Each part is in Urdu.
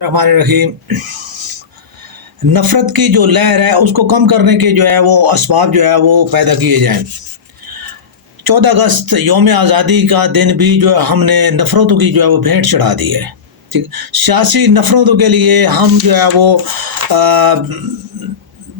الرحمن الرحیم۔ نفرت کی جو لہر ہے اس کو کم کرنے کے جو ہے وہ اسباب جو ہے وہ پیدا کیے جائیں۔ 14 اگست یوم آزادی کا دن بھی جو ہے ہم نے نفرتوں کی جو ہے وہ بھینٹ چڑھا دی ہے، ٹھیک۔ سیاسی نفرتوں کے لیے ہم جو ہے وہ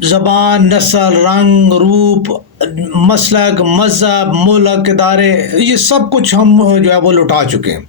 زبان، نسل، رنگ، روپ، مسلک، مذہب، ملک، ادارے، یہ سب کچھ ہم جو ہے وہ لٹا چکے ہیں۔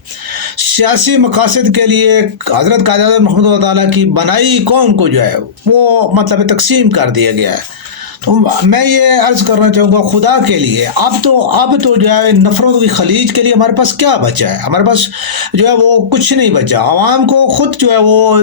سیاسی مقاصد کے لیے حضرت قائد اعظم محمد اللہ تعالیٰ کی بنائی قوم کو جو ہے وہ مطلب تقسیم کر دیا گیا ہے۔ تو میں یہ عرض کرنا چاہوں گا خدا کے لیے اب تو جو ہے نفرتوں کی خلیج کے لیے ہمارے پاس کیا بچا ہے؟ ہمارے پاس جو ہے وہ کچھ نہیں بچا۔ عوام کو خود جو ہے وہ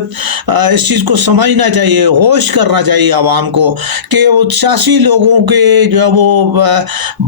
اس چیز کو سمجھنا چاہیے، ہوش کرنا چاہیے عوام کو کہ وہ سیاسی لوگوں کے جو ہے وہ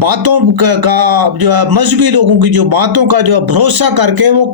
باتوں کا جو ہے مذہبی لوگوں کی جو باتوں کا جو ہے بھروسہ کر کے وہ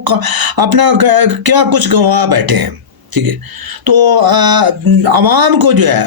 اپنا کیا کچھ گنوا بیٹھے ہیں، ٹھیک ہے۔ تو عوام کو جو ہے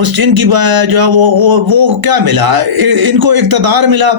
اس جن کی جو ہے وہ کیا ملا؟ ان کو اقتدار ملا،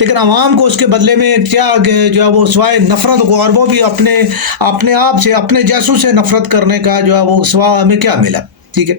لیکن عوام کو اس کے بدلے میں کیا جو ہے وہ سوائے نفرت کو، اور وہ بھی اپنے آپ سے، اپنے جیسوں سے نفرت کرنے کا جو ہے وہ سوائے ہمیں کیا ملا، ٹھیک ہے۔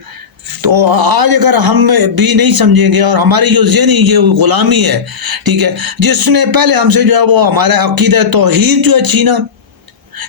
تو آج اگر ہم بھی نہیں سمجھیں گے اور ہماری جو ذہنی یہ غلامی ہے، ٹھیک ہے، جس نے پہلے ہم سے جو ہے وہ ہمارا عقیدہ توحید جو ہے چھینا،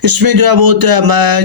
اس میں جو ہے وہ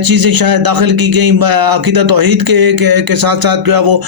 چیزیں شاید داخل کی گئیں، عقیدہ توحید کے ساتھ ساتھ جو ہے وہ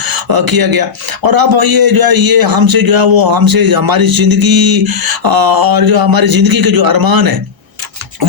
کیا گیا، اور اب یہ جو ہے یہ ہم سے جو ہے وہ ہماری زندگی اور جو ہماری زندگی کے جو ارمان ہیں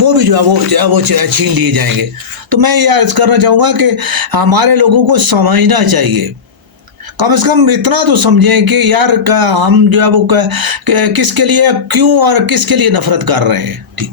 وہ بھی جو ہے وہ چھین لیے جائیں گے۔ تو میں یہ عرض کرنا چاہوں گا کہ ہمارے لوگوں کو سمجھنا چاہیے، کم از کم اتنا تو سمجھیں کہ یار ہم جو ہے وہ کس کے لیے کیوں اور کس کے لیے نفرت کر رہے ہیں، ٹھیک۔